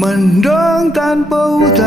Mendung tanpa hutan,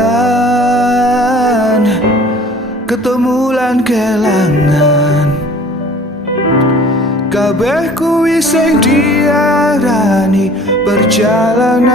ketemulan kelangan. Kabeh kuwi sing diarani perjalanan.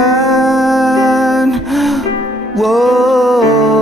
Wow,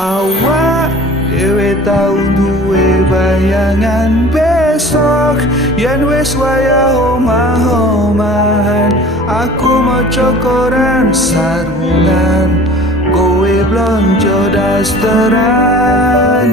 awak dhewe tau duwe bayangan besok yen wis wayah omah-omahan. Aku maca koran sarungan, kowe blonjo dasteran.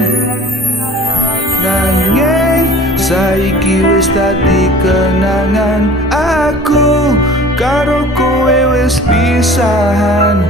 Nanging saiki wis dadi kenangan. Aku karo kowe wis pisahan.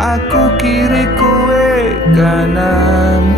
Aku kiri kowe kanan,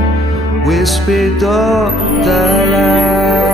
wis beda dalan.